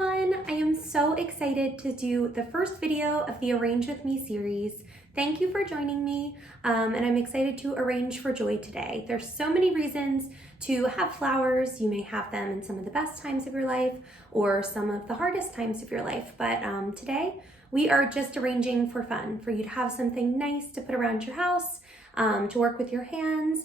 everyone! I am so excited to do the first video of the Arrange With Me series. Thank you for joining me, and I'm excited to arrange for joy today. There's so many reasons to have flowers. You may have them in some of the best times of your life or some of the hardest times of your life, but today we are just arranging for fun, for you to have something nice to put around your house, to work with your hands,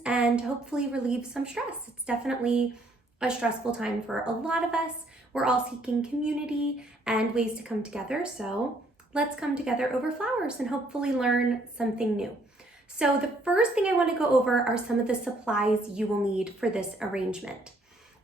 and hopefully relieve some stress. It's definitely a stressful time for a lot of us. We're all seeking community and ways to come together, so let's come together over flowers and hopefully learn something new. So the first thing I want to go over are some of the supplies you will need for this arrangement.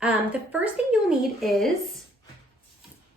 The first thing you will need is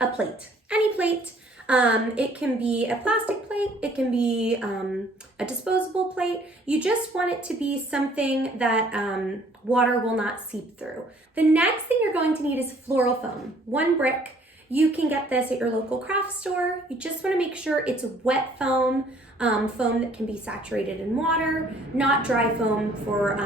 a plate, any plate. It can be a plastic plate, it can be a disposable plate. You just want it to be something that water will not seep through. The next thing you're going to need is floral foam, 1 brick. You can get this at your local craft store. You just want to make sure it's wet foam, foam that can be saturated in water, not dry foam for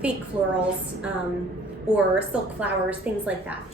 fake florals or silk flowers, things like that.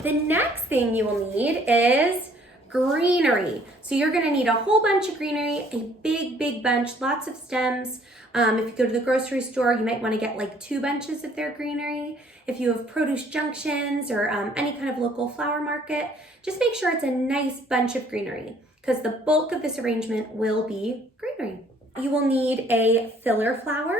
The next thing you will need is greenery. So you're gonna need a whole bunch of greenery, a big bunch, lots of stems. If you go to the grocery store, you might wanna get like 2 bunches of their greenery. If you have produce junctions or any kind of local flower market, just make sure it's a nice bunch of greenery because the bulk of this arrangement will be greenery. You will need a filler flower.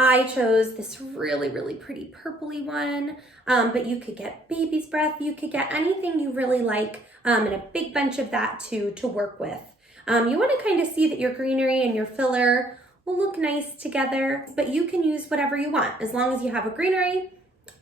I chose this really pretty purpley one, but you could get baby's breath, you could get anything you really like, and a big bunch of that to work with. You wanna kind of see that your greenery and your filler will look nice together, but you can use whatever you want. As long as you have a greenery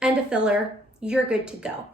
and a filler, you're good to go.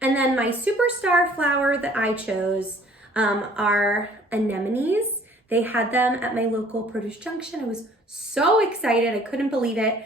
And then my superstar flower that I chose are anemones. They had them at my local produce junction. I was so excited, I couldn't believe it.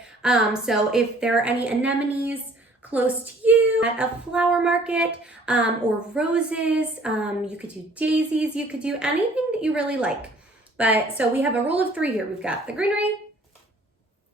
So if there are any anemones close to you at a flower market or roses, you could do daisies, you could do anything that you really like. But so we have a rule of 3 here. We've got the greenery,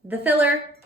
the filler,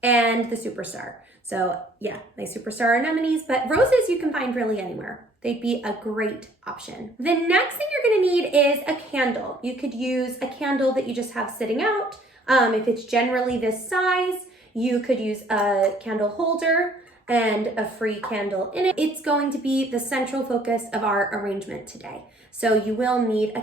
and the superstar. So yeah, my superstar anemones, but roses you can find really anywhere. They'd be a great option. The next thing you're gonna need is a candle. You could use a candle that you just have sitting out. If it's generally this size, you could use a candle holder and a free candle in it. It's going to be the central focus of our arrangement today. So you will need a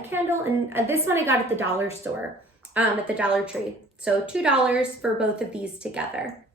candle, and this one I got at the dollar store, at the Dollar Tree. So $2 for both of these together.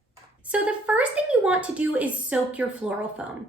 So the first thing you want to do is soak your floral foam.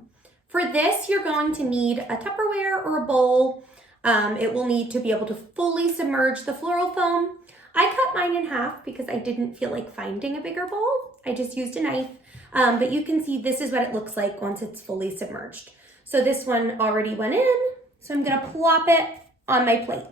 For this, you're going to need a Tupperware or a bowl. It will need to be able to fully submerge the floral foam. I cut mine in half because I didn't feel like finding a bigger bowl. I just used a knife, but you can see this is what it looks like once it's fully submerged. So this one already went in, so I'm gonna plop it on my plate.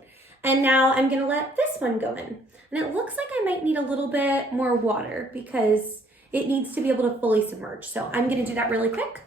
And now I'm gonna let this one go in. And it looks like I might need a little bit more water because it needs to be able to fully submerge. So I'm gonna do that really quick.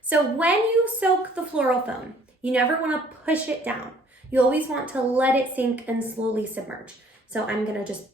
So when you soak the floral foam, you never want to push it down. You always want to let it sink and slowly submerge. So I'm going to just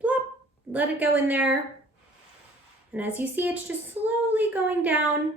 plop, let it go in there. And as you see, it's just slowly going down.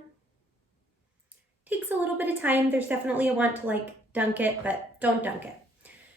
Takes a little bit of time. There's definitely a want to like dunk it, but don't dunk it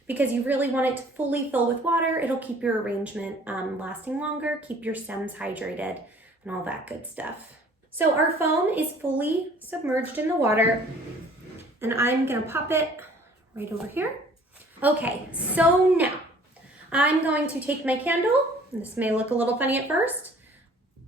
because you really want it to fully fill with water. It'll keep your arrangement lasting longer, keep your stems hydrated and all that good stuff. So our foam is fully submerged in the water and I'm gonna pop it right over here. Okay, so now I'm going to take my candle, and this may look a little funny at first,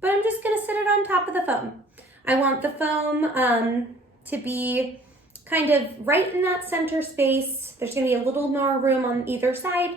but I'm just gonna set it on top of the foam. I want the foam to be kind of right in that center space. There's gonna be a little more room on either side,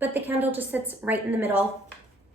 but the candle just sits right in the middle,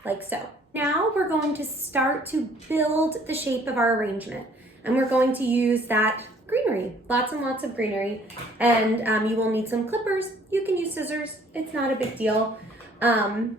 like so. Now we're going to start to build the shape of our arrangement, and we're going to use that greenery, lots and lots of greenery, and you will need some clippers. You can use scissors, it's not a big deal. I'm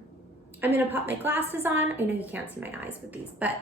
gonna pop my glasses on. I know you can't see my eyes with these, but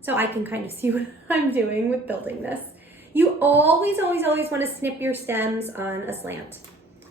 so I can kind of see what I'm doing with building this. You always wanna snip your stems on a slant.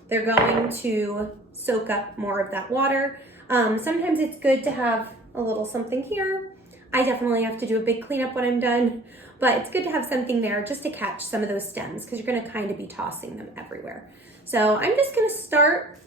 They're going to soak up more of that water. Sometimes it's good to have a little something here. I definitely have to do a big cleanup when I'm done but it's good to have something there just to catch some of those stems because you're gonna kind of be tossing them everywhere. So I'm just gonna start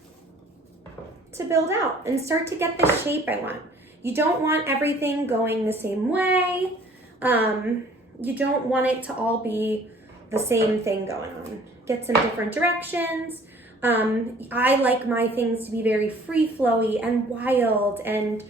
to build out and start to get the shape I want. You don't want everything going the same way. You don't want it to all be the same thing going on. Get some different directions. I like my things to be very free flowy and wild and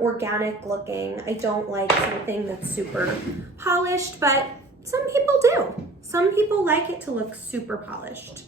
organic looking. I don't like something that's super polished, but some people do. Some people like it to look super polished.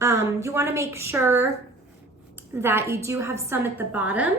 You want to make sure that you do have some at the bottom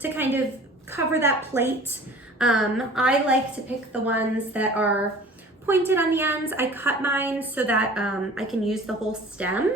to kind of cover that plate. I like to pick the ones that are pointed on the ends. I cut mine so that I can use the whole stem.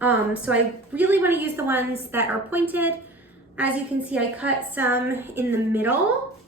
So I really want to use the ones that are pointed. As you can see, I cut some in the middle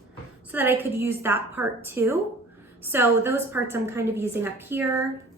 so that I could use that part too. So those parts I'm kind of using up here,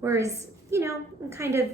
whereas, I'm kind of,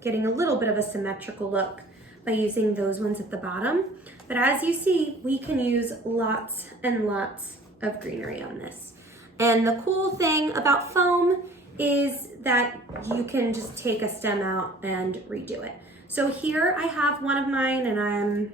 getting a little bit of a symmetrical look by using those ones at the bottom. But as you see, we can use lots and lots of greenery on this. And the cool thing about foam is that you can just take a stem out and redo it. So here I have one of mine and I'm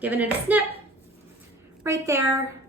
giving it a snip right there.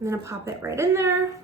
I'm gonna pop it right in there.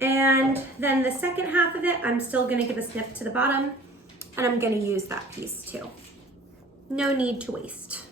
And then the second half of it, I'm still gonna give a snip to the bottom and I'm gonna use that piece too. No need to waste.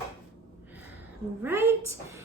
All right,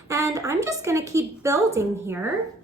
and I'm just gonna keep building here.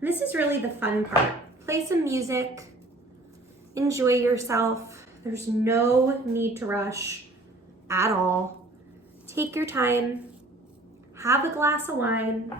And this is really the fun part. Play some music, enjoy yourself. There's no need to rush at all. Take your time, have a glass of wine.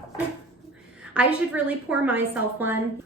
I should really pour myself one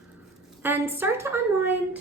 and start to unwind.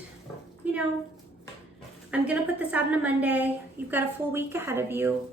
I'm gonna put this out on a Monday. You've got a full week ahead of you,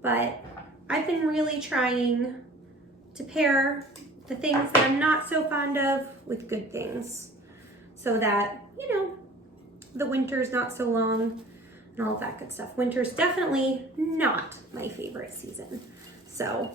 but I've been really trying to pair the things that I'm not so fond of with good things so that, the winter's not so long and all of that good stuff. Winter's definitely not my favorite season. So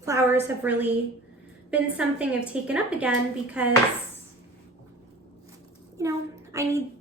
flowers have really been something I've taken up again because, I need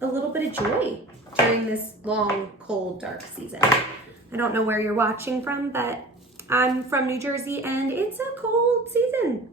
a little bit of joy during this long, cold, dark season. I don't know where you're watching from, but I'm from New Jersey and it's a cold season.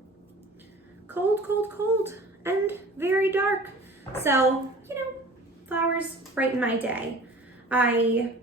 Cold, cold, cold, and very dark. So, flowers brighten my day. I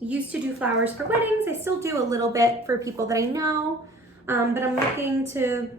used to do flowers for weddings. I still do a little bit for people that I know, but I'm looking to,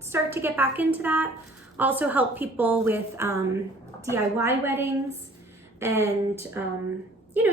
start to get back into that. Also help people with DIY weddings and,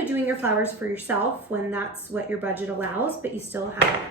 doing your flowers for yourself when that's what your budget allows, but you still have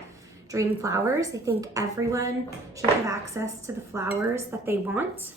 dream flowers. I think everyone should have access to the flowers that they want.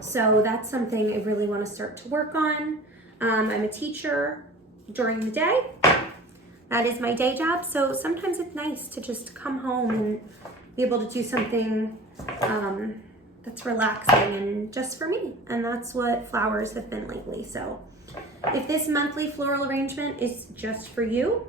So that's something I really want to start to work on. I'm a teacher during the day. That is my day job. So sometimes it's nice to just come home and be able to do something that's relaxing and just for me. And that's what flowers have been lately. So if this monthly floral arrangement is just for you,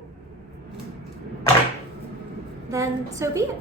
then so be it.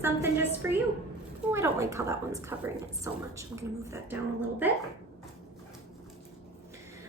Something just for you. Oh, I don't like how that one's covering it so much. I'm gonna move that down a little bit.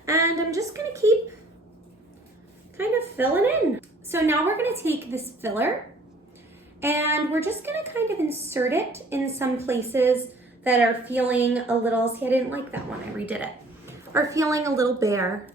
And I'm just gonna keep kind of filling in. So now we're gonna take this filler and we're just gonna kind of insert it in some places that are feeling a little, see, I didn't like that one, I redid it, are feeling a little bare,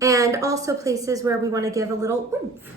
and also places where we wanna give a little oomph.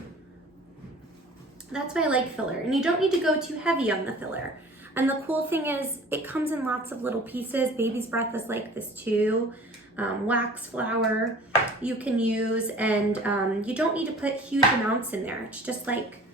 That's why I like filler, and you don't need to go too heavy on the filler. And the cool thing is it comes in lots of little pieces. Baby's breath is like this too. Wax flower you can use, and you don't need to put huge amounts in there. It's just like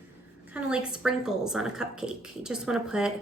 kind of like sprinkles on a cupcake. You just want to put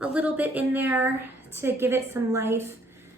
a little bit in there to give it some life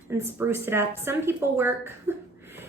and spruce it up. Some people work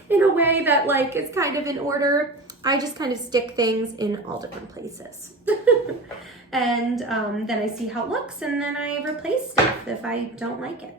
in a way that like is kind of in order. I just kind of stick things in all different places. And then I see how it looks and then I replace stuff if I don't like it.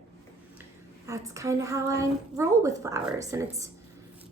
That's kind of how I roll with flowers, and it's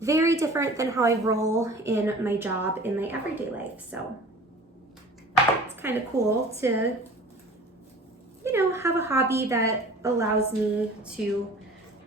very different than how I roll in my job in my everyday life. So it's kind of cool to, you know, have a hobby that allows me to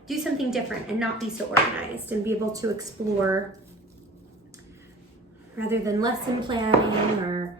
do something different and not be so organized and be able to explore rather than lesson planning or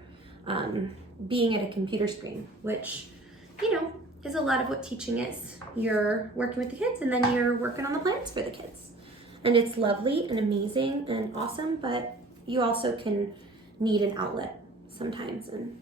being at a computer screen, which, you know, is a lot of what teaching is. You're working with the kids and then you're working on the plans for the kids. And it's lovely and amazing and awesome, but you also can need an outlet sometimes. And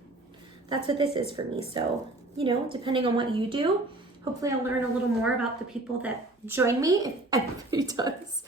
that's what this is for me. So, you know, depending on what you do, hopefully I'll learn a little more about the people that join me, if anybody does.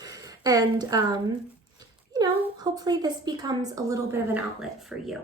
And, you know, hopefully this becomes a little bit of an outlet for you.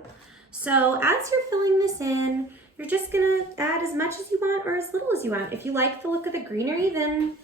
So as you're filling this in, you're just gonna add as much as you want or as little as you want. If you like the look of the greenery, then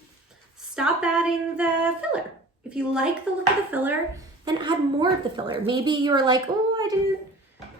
stop adding the filler. If you like the look of the filler, then add more of the filler. Maybe you're like, oh, I didn't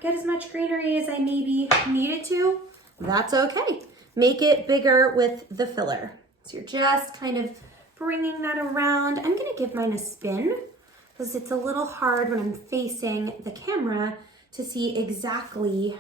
get as much greenery as I maybe needed to. That's okay. Make it bigger with the filler. So you're just kind of bringing that around. I'm gonna give mine a spin because it's a little hard when I'm facing the camera to see exactly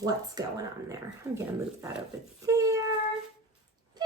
what's going on there. I'm gonna move that over there.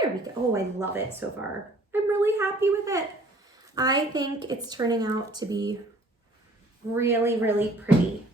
There we go. Oh, I love it so far. I'm really happy with it. I think it's turning out to be really, really pretty.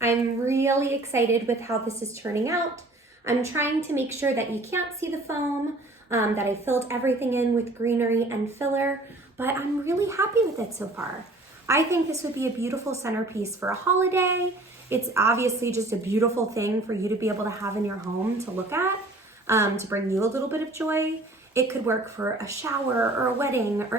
I'm really excited with how this is turning out. I'm trying to make sure that you can't see the foam, that I filled everything in with greenery and filler, but I'm really happy with it so far. I think this would be a beautiful centerpiece for a holiday. It's obviously just a beautiful thing for you to be able to have in your home to look at, to bring you a little bit of joy. It could work for a shower or a wedding or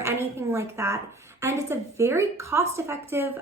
anything like that. And it's a very cost-effective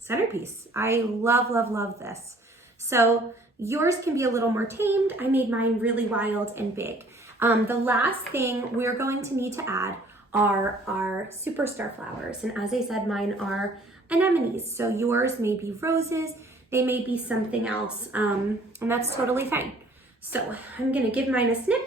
centerpiece. I love, love, love this. So yours can be a little more tamed. I made mine really wild and big. The last thing we're going to need to add are our superstar flowers. And as I said, mine are anemones. So yours may be roses, they may be something else, and that's totally fine. So I'm gonna give mine a snip.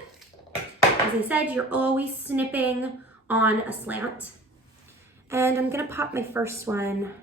As I said, you're always snipping on a slant. And I'm gonna pop my first one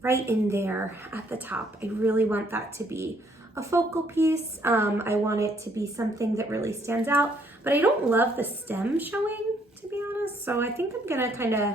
right in there at the top. I really want that to be a focal piece. I want it to be something that really stands out, but I don't love the stem showing, to be honest. So I think I'm gonna kind of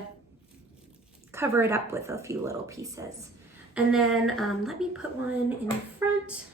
cover it up with a few little pieces. And then let me put one in the front.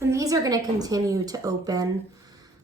And these are gonna continue to open.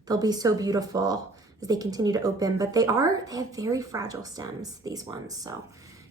They'll be so beautiful as they continue to open, but they have very fragile stems, these ones. So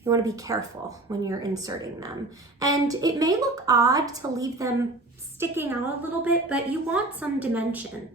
you wanna be careful when you're inserting them. And it may look odd to leave them sticking out a little bit, but you want some dimension.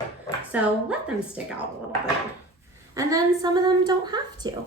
So let them stick out a little bit. And then some of them don't have to.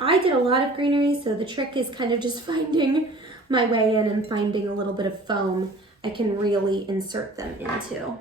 I did a lot of greenery, so the trick is kind of just finding my way in and finding a little bit of foam I can really insert them into.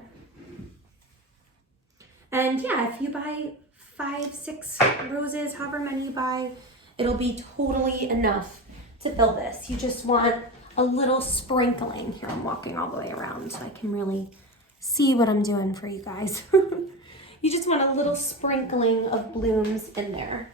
And yeah, if you buy 5, 6 roses, however many you buy, it'll be totally enough to fill this. You just want a little sprinkling. Here, I'm walking all the way around so I can really see what I'm doing for you guys. You just want a little sprinkling of blooms in there.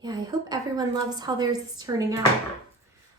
Yeah, I hope everyone loves how theirs is turning out.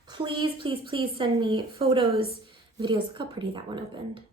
Please, please, please send me photos, videos. Look how pretty that one opened.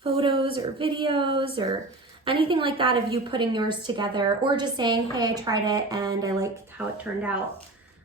Photos or videos or anything like that of you putting yours together, or just saying, hey, I tried it and I liked how it turned out.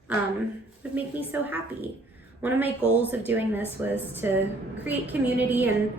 Would make me so happy. One of my goals of doing this was to create community, and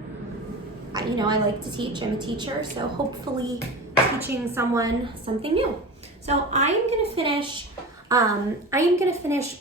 you know, I like to teach. I'm a teacher, so hopefully teaching someone something new. So I am gonna finish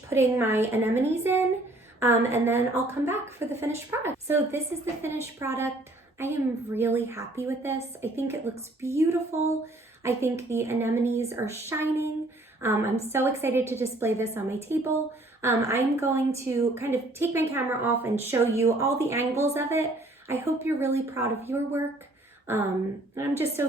putting my anemones in, and then I'll come back for the finished product. So this is the finished product. I am really happy with this. I think it looks beautiful. I think the anemones are shining. I'm so excited to display this on my table. I'm going to kind of take my camera off and show you all the angles of it. I hope you're really proud of your work. And I'm just so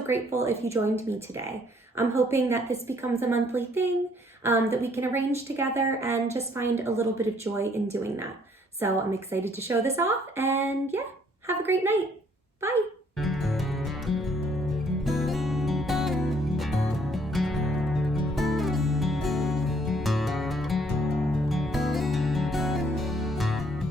grateful if you joined me today. I'm hoping that this becomes a monthly thing, that we can arrange together and just find a little bit of joy in doing that. So I'm excited to show this off, and yeah, have a great night.